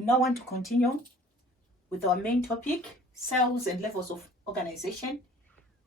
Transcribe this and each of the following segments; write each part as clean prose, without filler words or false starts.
We now want to continue with our main topic, cells and levels of organization,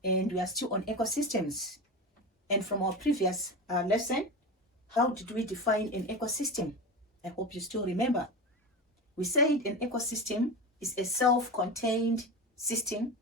and we are still on ecosystems. And from our previous lesson, how did we define an ecosystem? I hope you still remember. We said an ecosystem is a self-contained system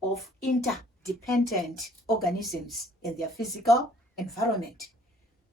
of interdependent organisms in their physical environment.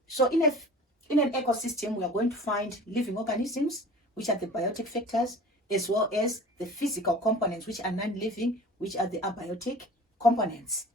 So in an ecosystem, we are going to find living organisms, which are the biotic factors, as well as the physical components, which are non-living, which are the abiotic components.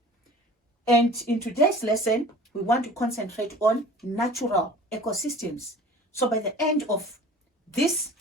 And in today's lesson, we want to concentrate on natural ecosystems. So by the end of this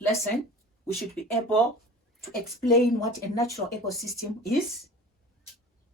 lesson, we should be able to explain what a natural ecosystem is.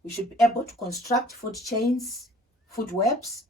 We should be able to construct food chains, food webs,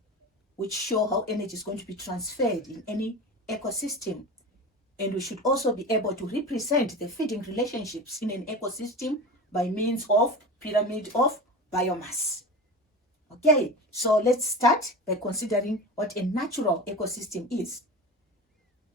which show how energy is going to be transferred in any ecosystem. And we should also be able to represent the feeding relationships in an ecosystem by means of pyramid of biomass. Okay, so let's start by considering what a natural ecosystem is.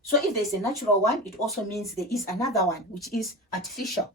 So if there's a natural one, it also means there is another one, which is artificial.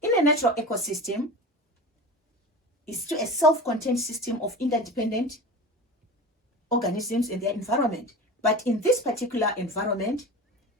In a natural ecosystem, it's still a self-contained system of interdependent organisms in their environment. But in this particular environment,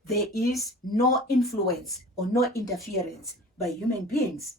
there is no influence or no interference by human beings.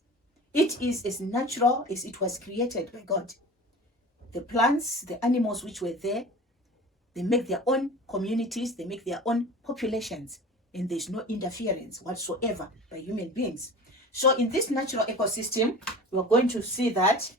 It is as natural as it was created by God. The plants, the animals which were there, they make their own communities, they make their own populations, and there's no interference whatsoever by human beings. So in this natural ecosystem, we're going to see that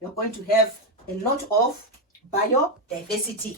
we're going to have a lot of biodiversity.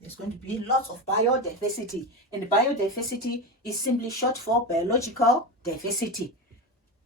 There's going to be lots of biodiversity, and biodiversity is simply short for biological diversity,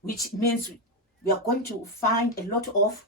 which means we are going to find a lot of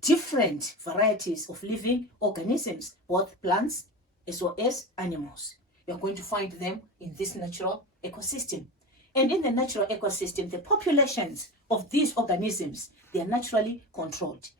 different varieties of living organisms, both plants as well as animals. We are going to find them in this natural ecosystem. And in the natural ecosystem, the populations of these organisms, they are naturally controlled.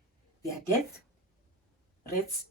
Their death rates,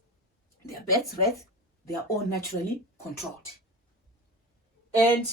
their birth rate, they are all naturally controlled. And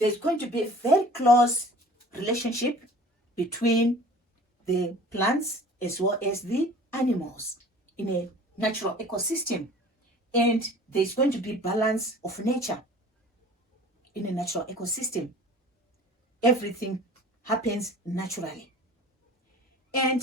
there's going to be a very close relationship between the plants as well as the animals in a natural ecosystem. And there's going to be balance of nature in a natural ecosystem. Everything happens naturally. And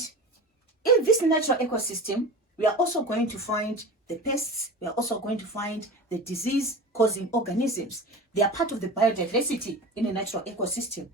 in this natural ecosystem, we are also going to find the pests, we are also going to find the disease-causing organisms. They are part of the biodiversity in a natural ecosystem.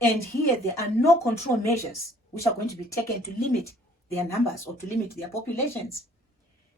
And here there are no control measures which are going to be taken to limit their numbers or to limit their populations.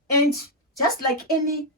And just like any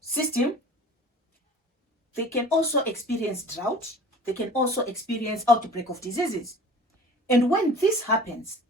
system, they can also experience drought. They can also experience outbreak of diseases. And when this happens,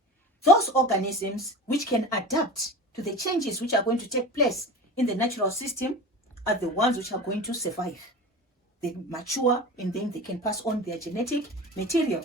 those organisms which can adapt to the changes which are going to take place in the natural system are the ones which are going to survive. They mature and then they can pass on their genetic material,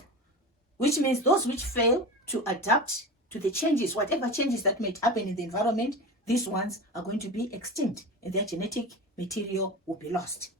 which means those which fail to adapt to the changes, whatever changes that might happen in the environment, these ones are going to be extinct and their genetic material will be lost.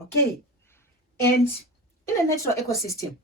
Okay, and in a natural ecosystem,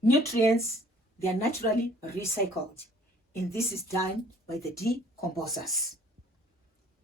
nutrients, they are naturally recycled, and this is done by the decomposers.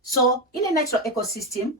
So in a natural ecosystem,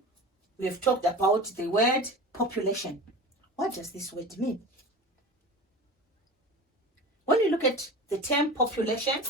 we have talked about the word population. What does this word mean? When you look at the term population,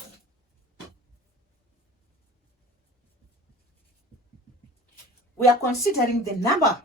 we are considering the number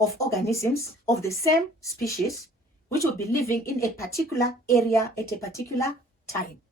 of organisms of the same species which will be living in a particular area at a particular time.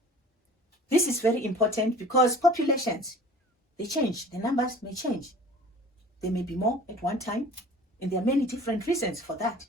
This is very important because populations, they change. The numbers may change. There may be more at one time, and there are many different reasons for that.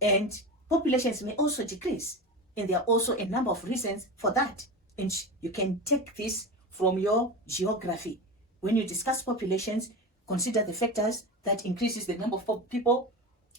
And populations may also decrease, and there are also a number of reasons for that. And you can take this from your geography. When you discuss populations, consider the factors that increases the number of people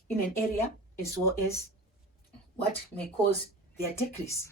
in an area as well as what may cause their decrease.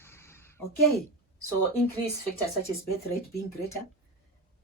Okay, So increased factors such as birth rate being greater,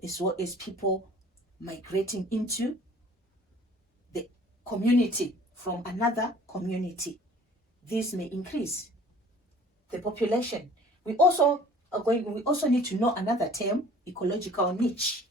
as well as people migrating into the community from another community. This may increase the population. We also need to know another term, ecological niche.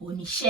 Or niche.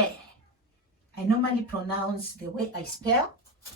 I normally pronounce the way I spell.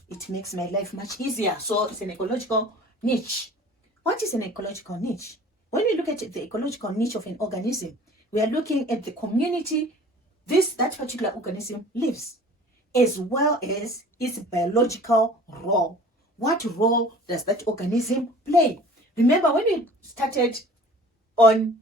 It makes my life much easier. So it's an ecological niche. What is an ecological niche? When we look at the ecological niche of an organism, we are looking at the community that particular organism lives, as well as its biological role. What role does that organism play? Remember, when we started on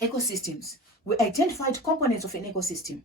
ecosystems, we identified components of an ecosystem.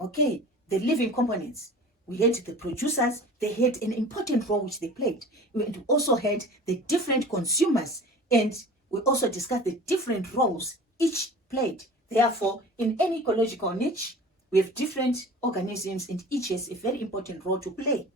Okay, the living components. We had the producers, they had an important role which they played. We also had the different consumers, and we also discussed the different roles each played. Therefore, in any ecological niche, we have different organisms, and each has a very important role to play.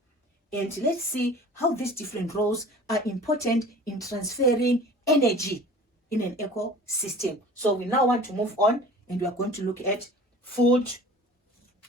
And let's see how these different roles are important in transferring energy in an ecosystem. So we now want to move on, and we are going to look at food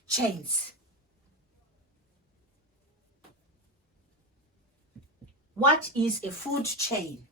chains. What is a food chain?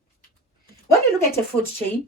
When you look at a food chain,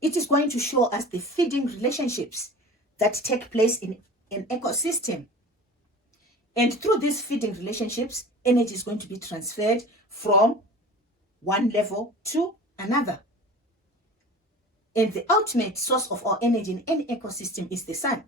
it is going to show us the feeding relationships that take place in an ecosystem. And through these feeding relationships, energy is going to be transferred from one level to another. And the ultimate source of our energy in any ecosystem is the sun.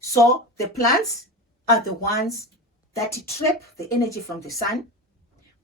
So the plants are the ones that trap the energy from the sun,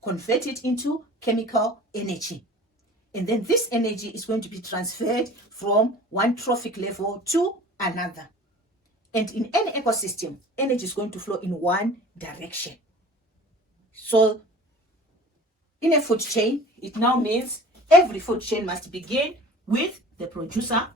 convert it into chemical energy. And then this energy is going to be transferred from one trophic level to another. And in any ecosystem, energy is going to flow in one direction. So in a food chain, it now means every food chain must begin with the producer.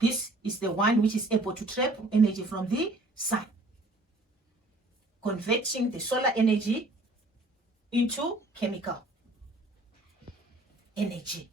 This is the one which is able to trap energy from the sun, converting the solar energy into chemical energy.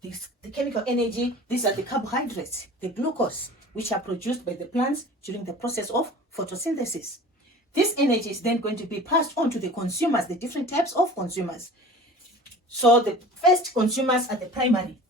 The chemical energy, these are the carbohydrates, the glucose, which are produced by the plants during the process of photosynthesis. This energy is then going to be passed on to the consumers, the different types of consumers. So the first consumers are the primary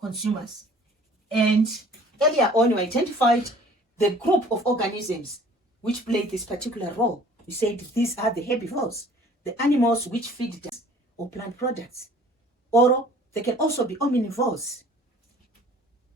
consumers. And earlier on, we identified the group of organisms which play this particular role. We said these are the herbivores, the animals which feed or plant products. Or they can also be omnivores,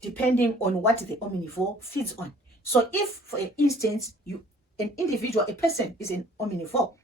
depending on what the omnivore feeds on. So if, for instance, a person is an omnivore.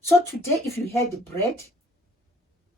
So today, if you had bread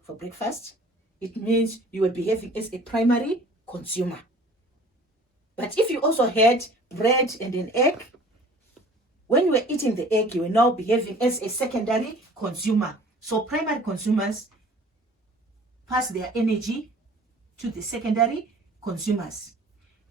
for breakfast, it means you were behaving as a primary consumer. But if you also had bread and an egg, when you were eating the egg, you were now behaving as a secondary consumer. So primary consumers pass their energy to the secondary consumers.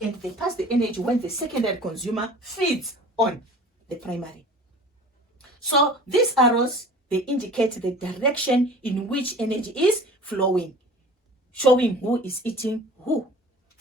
And they pass the energy when the secondary consumer feeds on the primary. So these arrows, they indicate the direction in which energy is flowing, showing who is eating who.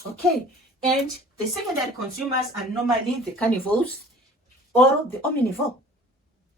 Okay, and the secondary consumers are normally the carnivores or the omnivore.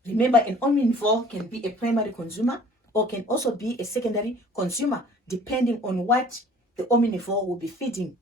Remember, an omnivore can be a primary consumer or can also be a secondary consumer, depending on what the omnivore will be feeding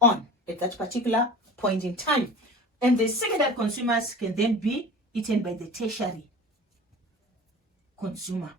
on at that particular point in time. And the secondary consumers can then be eaten by the tertiary consumer.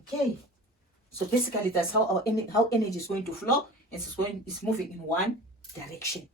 Okay, so basically that's how energy is going to flow. It's moving in one direction,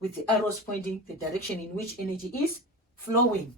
with the arrows pointing the direction in which energy is flowing.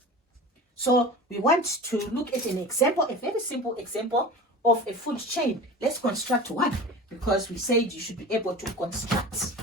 So we want to look at an example, a very simple example of a food chain. Let's construct one, because we said you should be able to construct.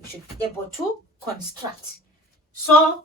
You should be able to construct. So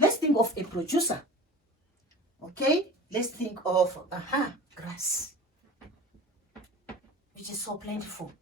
let's think of a producer. Okay, let's think of grass, which is so plentiful.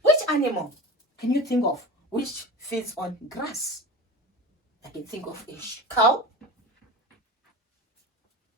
Which animal can you think of which feeds on grass? can think of a cow,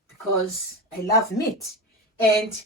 because I love meat. And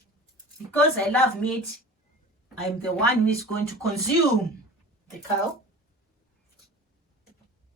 because I love meat, I'm the one who is going to consume the cow.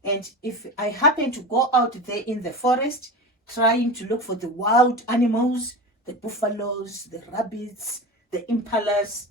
And if I happen to go out there in the forest trying to look for the wild animals, the buffaloes, the rabbits, the impalas,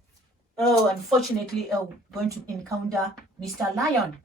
oh, unfortunately, I'm going to encounter Mr. Lion,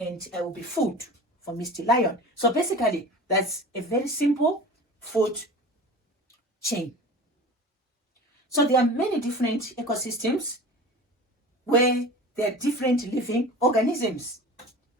and I will be food for Mr. Lion. So basically, that's a very simple food chain. So there are many different ecosystems where there are different living organisms,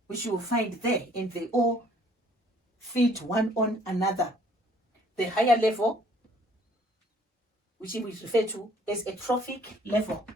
which you will find there, and they all feed one on another. The higher level, which we refer to as a trophic level.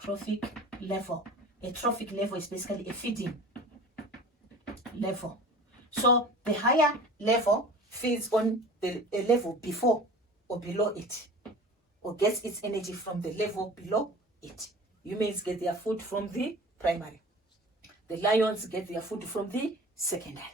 Trophic level. A trophic level is basically a feeding level. So the higher level feeds on the level before or below it, or gets its energy from the level below it. Humans get their food from the primary. The lions get their food from the secondary.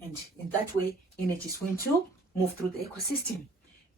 And in that way, energy is going to move through the ecosystem.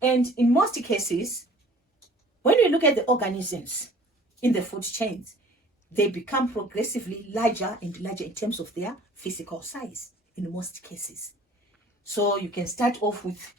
And in most cases, when we look at the organisms in the food chains, they become progressively larger and larger in terms of their physical size in most cases. So you can start off with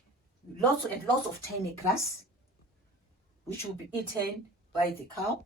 lots and lots of tiny grass, which will be eaten by the cow,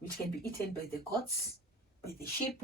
which can be eaten by the goats, by the sheep,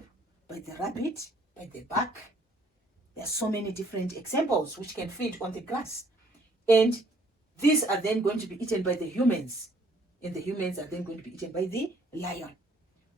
by the rabbit, by the buck. There are so many different examples which can feed on the grass. And these are then going to be eaten by the humans. And the humans are then going to be eaten by the lion.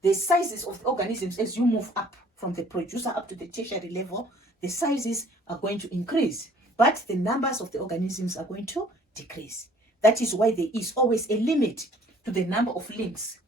The sizes of the organisms, as you move up from the producer up to the tertiary level, the sizes are going to increase. But the numbers of the organisms are going to decrease. That is why there is always a limit to the number of links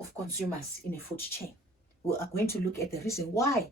of consumers in a food chain. We are going to look at the reason why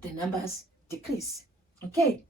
the numbers decrease. Okay.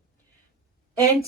And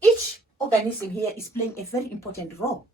each organism here is playing a very important role,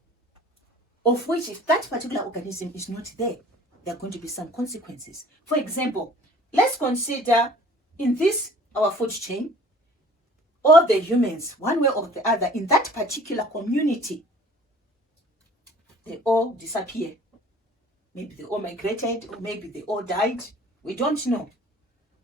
of which if that particular organism is not there, there are going to be some consequences. For example, let's consider in this, our food chain, all the humans, one way or the other, in that particular community, they all disappear. Maybe they all migrated, or maybe they all died. We don't know.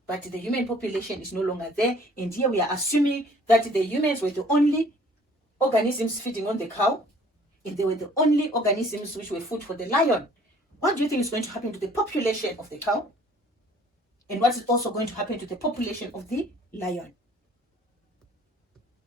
But the human population is no longer there. And here we are assuming that the humans were the only organisms feeding on the cow, and they were the only organisms which were food for the lion. What do you think is going to happen to the population of the cow? And what is also going to happen to the population of the lion?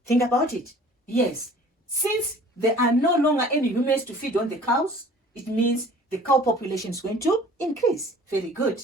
Think about it. Yes, since there are no longer any humans to feed on the cows, it means the cow population is going to increase. Very good.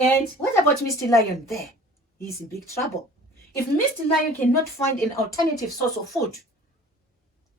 And what about Mr. Lion there? He's in big trouble. If Mr. Lion cannot find an alternative source of food,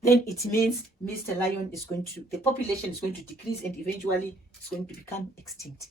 then it means Mr. Lion is going to, the population is going to decrease, and eventually it's going to become extinct.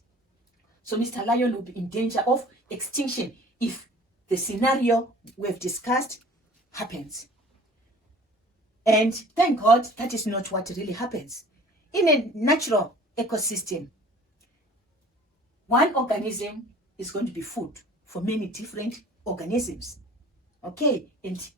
So Mr. Lion will be in danger of extinction if the scenario we've discussed happens. And thank God that is not what really happens. In a natural ecosystem, one organism is going to be food for many different organisms. Okay, and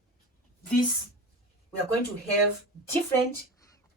this, we are going to have different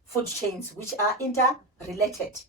food chains which are interrelated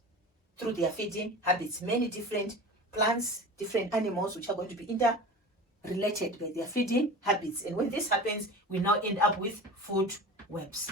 through their feeding habits. Many different plants, different animals which are going to be interrelated by their feeding habits. And when this happens, we now end up with food webs.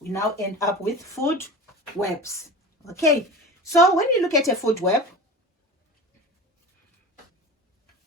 We now end up with food webs. Okay, so when you look at a food web,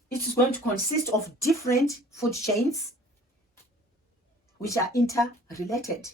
it is going to consist of different food chains which are interrelated.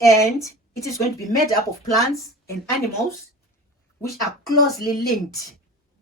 And it is going to be made up of plants and animals which are closely linked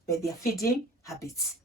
by their feeding habits.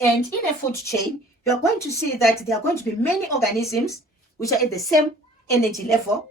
And in a food chain, you are going to see that there are going to be many organisms which are at the same energy level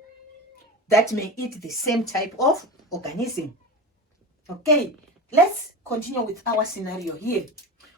that may eat the same type of organism. Okay, let's continue with our scenario here.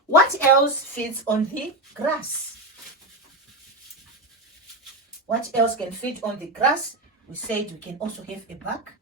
What else feeds on the grass? What else can feed on the grass? We said we can also have a buck,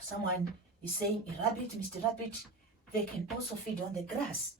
someone is saying a rabbit, Mr. Rabbit, they can also feed on the grass.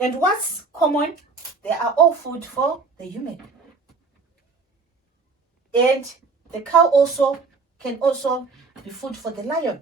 And what's common? They are all food for the human. And the cow also can also be food for the lion.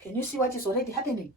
Can you see what is already happening?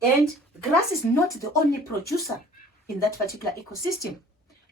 And grass is not the only producer in that particular ecosystem.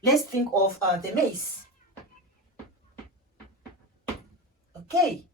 Let's think of the maize. Okay,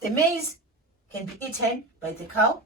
the maize can be eaten by the cow.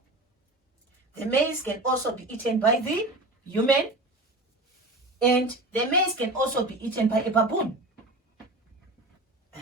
The maize can also be eaten by the human. And the maize can also be eaten by a baboon.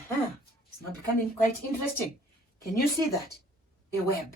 It's now becoming quite interesting. Can you see that? A web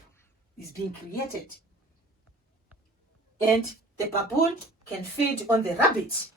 is being created. And the baboon can feed on the rabbit.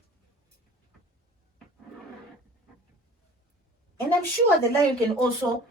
And I'm sure the lion can also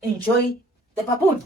enjoy the baboon.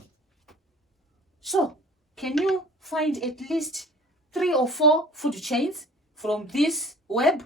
So, can you find at least 3 or 4 food chains from this web?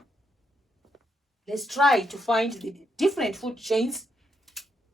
Let's try to find the different food chains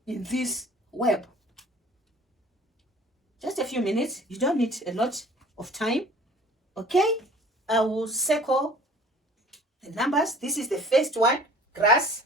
in this web. Just a few minutes. You don't need a lot of time. Okay? I will circle the numbers. This is the first one. Grass,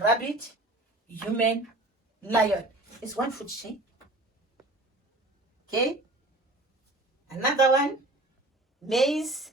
rabbit, human, lion. It's one food chain. Okay? Another one. Maize,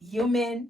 human,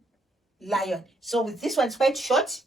lion. So with this one, it's quite short.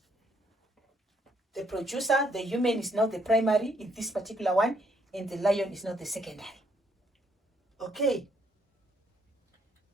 The producer, the human, is not the primary in this particular one, and the lion is not the secondary. Okay.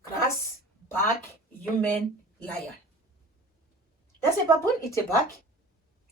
Grass, bark, human, lion. Does a baboon eat a bark?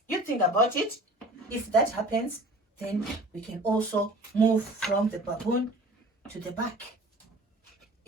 You think about it. If that happens, then we can also move from the baboon to the bark.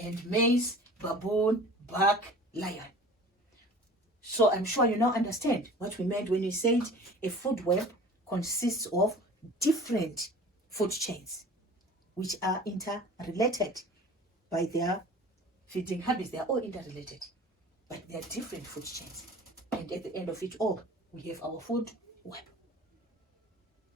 And maize, baboon, bark, lion. So I'm sure you now understand what we meant when we said a food web consists of different food chains which are interrelated by their feeding habits. They are all interrelated, but they are different food chains. And at the end of it all, we have our food web.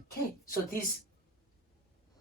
Okay, so this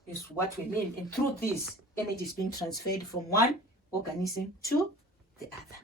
is what we mean. And through this, energy is being transferred from one organism to the other.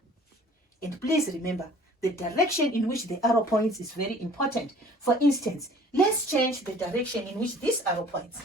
And please remember, the direction in which the arrow points is very important. For instance, let's change the direction in which this arrow points.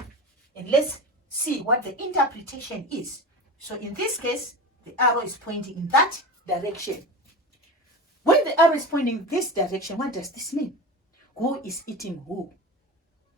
And let's see what the interpretation is. So in this case, the arrow is pointing in that direction. When the arrow is pointing this direction, what does this mean? Who is eating who?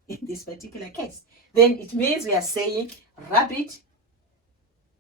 In this particular case, then it means we are saying rabbit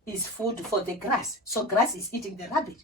is food for the grass. So grass is eating the rabbit.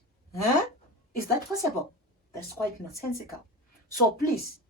Is that possible? That's quite nonsensical. So please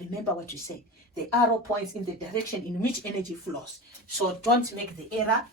remember what you said. The arrow points in the direction in which energy flows. So don't make the error,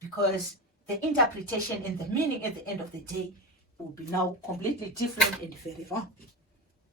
because the interpretation and the meaning at the end of the day will be now completely different and very wrong.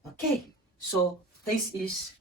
Okay, so this is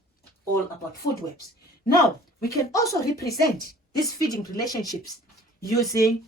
all about food webs. Now, we can also represent these feeding relationships using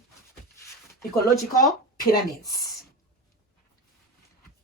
ecological pyramids.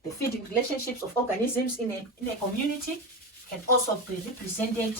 The feeding relationships of organisms in a community can also be represented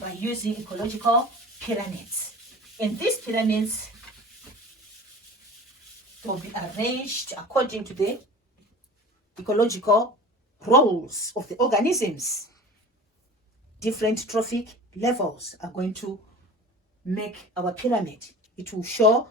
by using ecological pyramids. And these pyramids will be arranged according to the ecological roles of the organisms. Different trophic levels are going to make our pyramid. It will show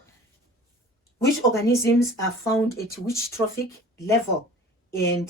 which organisms are found at which trophic level. And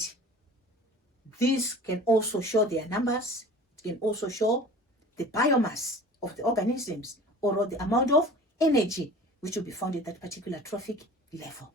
this can also show their numbers. It can also show the biomass of the organisms, or the amount of energy which will be found at that particular trophic level.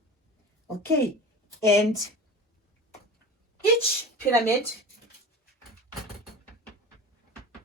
Okay, and each pyramid,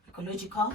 ecological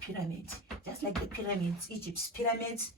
pyramid, just like the pyramids, Egypt's pyramids,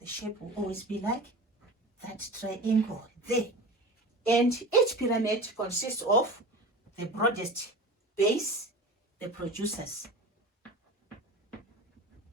the shape will always be like that triangle there. And each pyramid consists of the broadest base, the producers.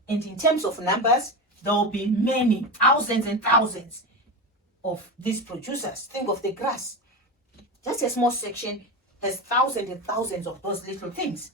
And in terms of numbers, there will be many, thousands and thousands of these producers. Think of the grass. Just a small section has thousands and thousands of those little things.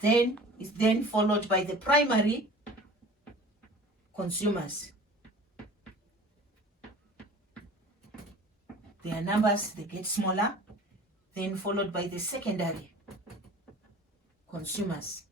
Then it's then followed by the primary consumers. Their numbers, they get smaller, then followed by the secondary consumers.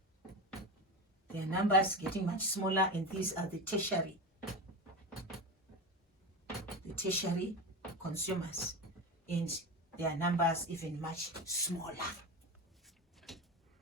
Their numbers getting much smaller, and these are the tertiary consumers, and their numbers even much smaller.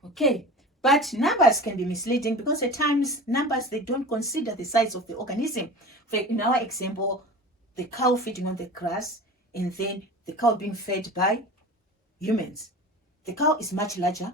Okay, but numbers can be misleading because at times numbers, they don't consider the size of the organism. In our example, the cow feeding on the grass, and then the cow being fed by humans. The cow is much larger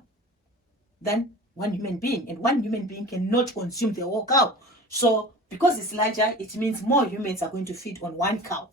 than one human being, and one human being cannot consume the whole cow. So because it's larger, it means more humans are going to feed on one cow.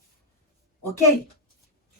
Okay,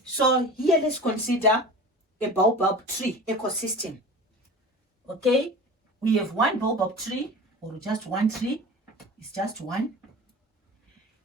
so here let's consider a baobab tree ecosystem. Okay, we have one baobab tree, or just one tree. It's just one.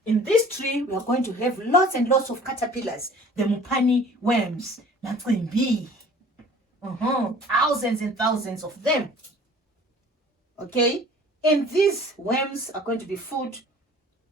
In this tree, we are going to have lots and lots of caterpillars, the mupani worms, makwimbi, thousands and thousands of them. Okay, and these worms are going to be food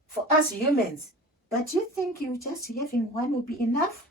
for us humans. But you think you just having one will be enough?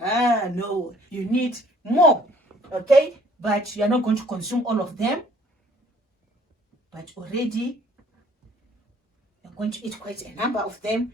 No, you need more. Okay, but you are not going to consume all of them. But already you're going to eat quite a number of them,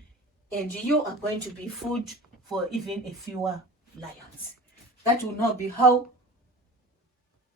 and you are going to be food for even a fewer lions. That will not be how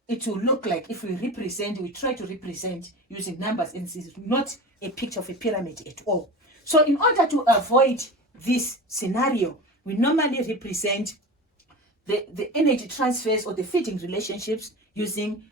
it will look like if we try to represent using numbers, and this is not a picture of a pyramid at all. So in order to avoid this scenario, we normally represent the energy transfers or the feeding relationships using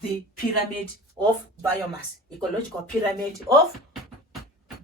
the pyramid of biomass, ecological pyramid of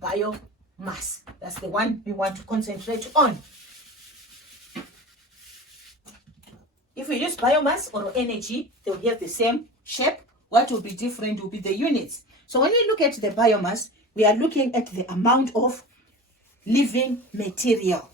biomass. That's the one we want to concentrate on. If we use biomass or energy, they will have the same shape. What will be different will be the units. So when we look at the biomass, we are looking at the amount of living material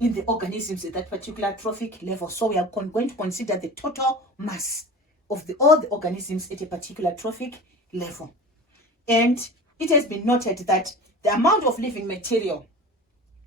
in the organisms at that particular trophic level. So we are going to consider the total mass of all the organisms at a particular trophic level. And it has been noted that the amount of living material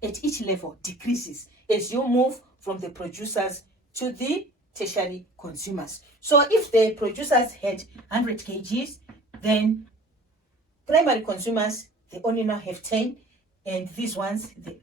at each level decreases as you move from the producers to the tertiary consumers. So if the producers had 100 kgs, then primary consumers, they only now have 10, and these ones, the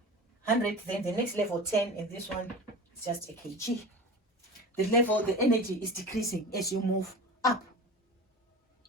100, then the next level 10, and this one is just a kg. The energy is decreasing as you move up.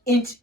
And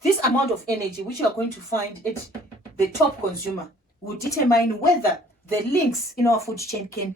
this amount of energy, which you are going to find at the top consumer, will determine whether the links in our food chain can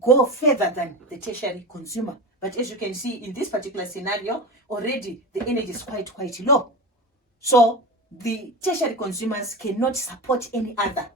go further than the tertiary consumer. But as you can see in this particular scenario, already the energy is quite low. So the tertiary consumers cannot support any other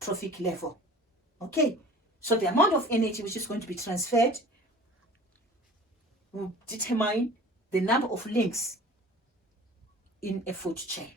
trophic level. Okay, so the amount of energy which is going to be transferred will determine the number of links in a food chain.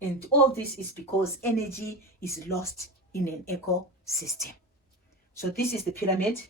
And all this is because energy is lost in an ecosystem. So this is the pyramid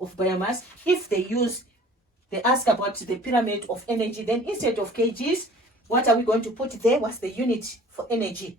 of biomass. If they ask about the pyramid of energy, then instead of kgs, what are we going to put there? What's the unit for energy?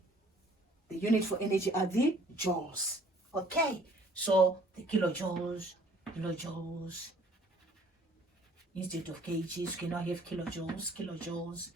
The unit for energy are the joules. Okay, so the kilojoules. Instead of kgs, you can now have kilojoules.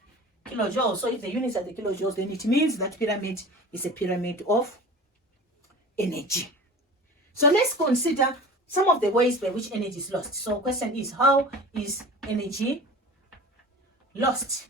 So if the units are the kilojoules, then it means that pyramid is a pyramid of energy. So let's consider some of the ways by which energy is lost. So question is, how is energy lost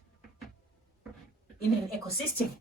in an ecosystem?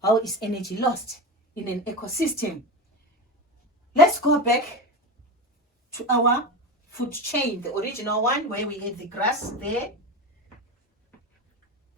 How is energy lost in an ecosystem? Let's go back to our food chain, the original one, where we had the grass there,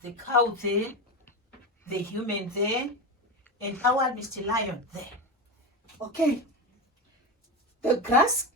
the cow there, the human there, and our Mr. Lion there. Okay. The grass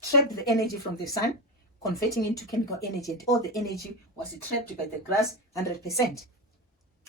trapped the energy from the sun, converting into chemical energy, and all the energy was trapped by the grass 100%.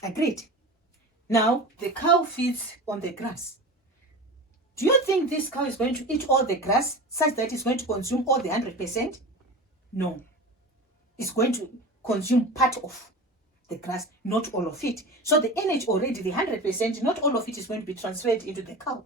Agreed? Now, the cow feeds on the grass. Do you think this cow is going to eat all the grass such that it's going to consume all the 100%? No. It's going to consume part of the grass, not all of it. So the energy already, the 100%, not all of it is going to be transferred into the cow.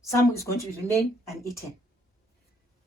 Some is going to remain uneaten.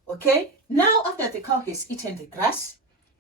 Okay, now after the cow has eaten the grass,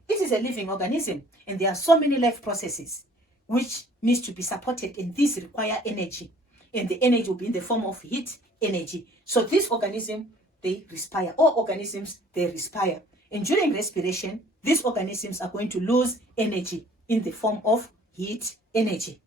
it is a living organism, and there are so many life processes which needs to be supported, and these require energy, and the energy will be in the form of heat energy. So this organism, they respire. All organisms, they respire, and during respiration, these organisms are going to lose energy in the form of heat energy.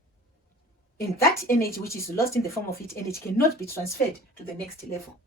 And that energy which is lost in the form of heat energy cannot be transferred to the next level.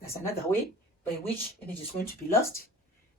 That's another way by which energy is going to be lost.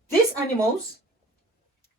These animals,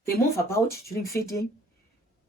they move about during feeding.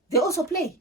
They also play.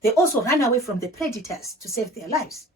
They also run away from the predators to save their lives.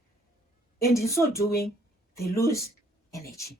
And in so doing, they lose energy.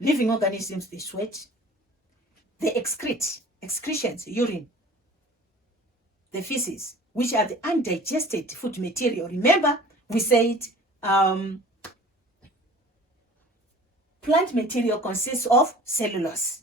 Living organisms, they sweat. They excrete, excretions, urine, the feces, which are the undigested food material. Remember, we said plant material consists of cellulose.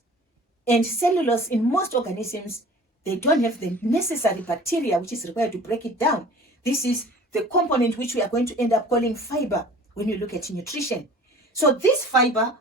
And cellulose in most organisms, they don't have the necessary bacteria which is required to break it down. This is the component which we are going to end up calling fiber when you look at nutrition. So this fiber,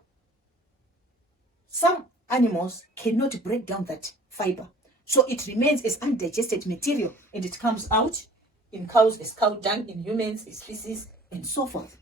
some animals cannot break down that fiber. So it remains as undigested material, and it comes out in cows as cow dung, in humans as feces, and so forth.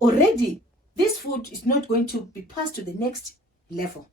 Already, this food is not going to be passed to the next level.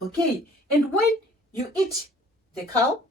Okay, and when you eat the cow,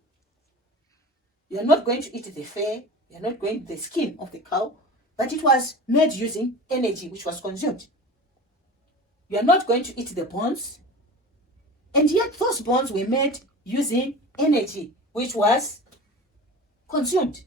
you're not going to eat the fur, you're not going to the skin of the cow, but it was made using energy which was consumed. You're not going to eat the bones, and yet those bones were made using energy which was consumed.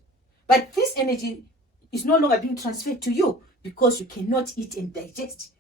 But this energy is no longer being transferred to you because you cannot eat and digest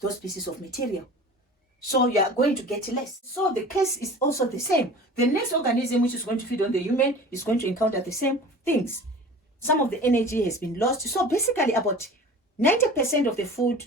those pieces of material. So you are going to get less. So the case is also the same. The next organism which is going to feed on the human is going to encounter the same things. Some of the energy has been lost. So basically about 90% of the food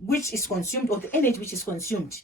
which is consumed, or the energy which is consumed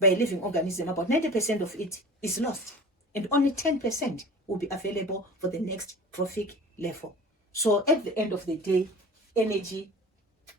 by a living organism, about 90% of it is lost. And only 10% will be available for the next trophic level. So at the end of the day, energy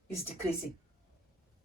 is decreasing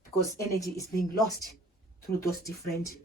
because energy is being lost through those different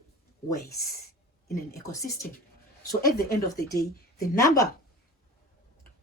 ways in an ecosystem. So at the end of the day, the number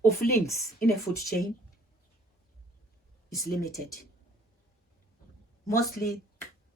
of links in a food chain is limited. Mostly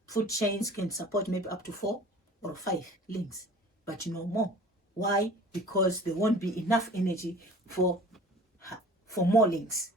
food chains can support maybe up to 4 or 5 links, but no more. Why? Because there won't be enough energy for more links,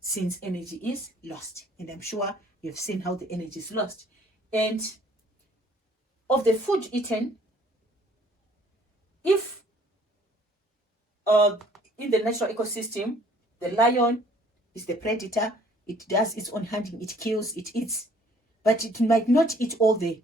since energy is lost. And I'm sure you've seen how the energy is lost. And of the food eaten, if in the natural ecosystem, the lion is the predator, it does its own hunting, it kills, it eats, but it might not eat all the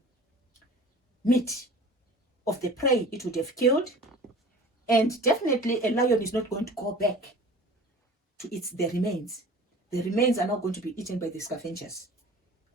meat of the prey it would have killed. And definitely a lion is not going to go back to eat the remains. The remains are not going to be eaten by the scavengers.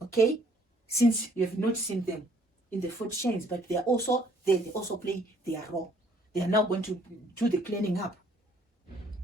Okay? Since you have not seen them in the food chains, but they are also there, they also play their role. They are now going to do the cleaning up.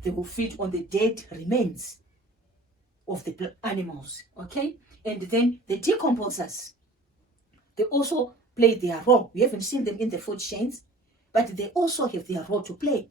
They will feed on the dead remains of the animals. Okay? And then the decomposers, they also play their role. We haven't seen them in the food chains, but they also have their role to play.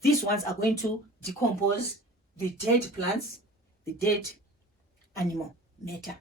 These ones are going to decompose the dead plants, the dead animal matter.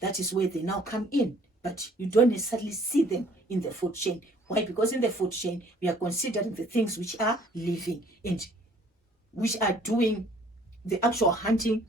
That is where they now come in, but you don't necessarily see them in the food chain. Why? Because in the food chain, we are considering the things which are living and which are doing the actual hunting.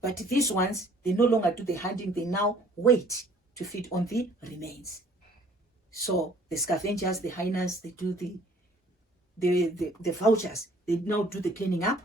But these ones, they no longer do the hunting, they now wait to feed on the remains. So the scavengers, the hyenas, they do the vultures, they now do the cleaning up,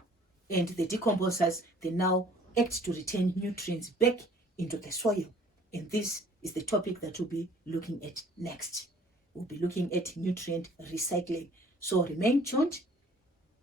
and the decomposers, they now act to return nutrients back into the soil. And this is the topic that we'll be looking at next. We'll be looking at nutrient recycling. So remain tuned,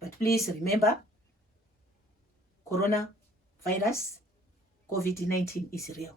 but please remember, coronavirus, COVID-19 is real.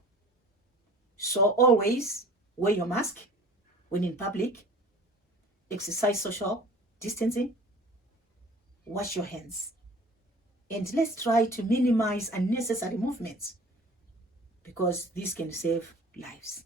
So always wear your mask when in public, exercise social distancing, wash your hands, and let's try to minimize unnecessary movements because this can save lives.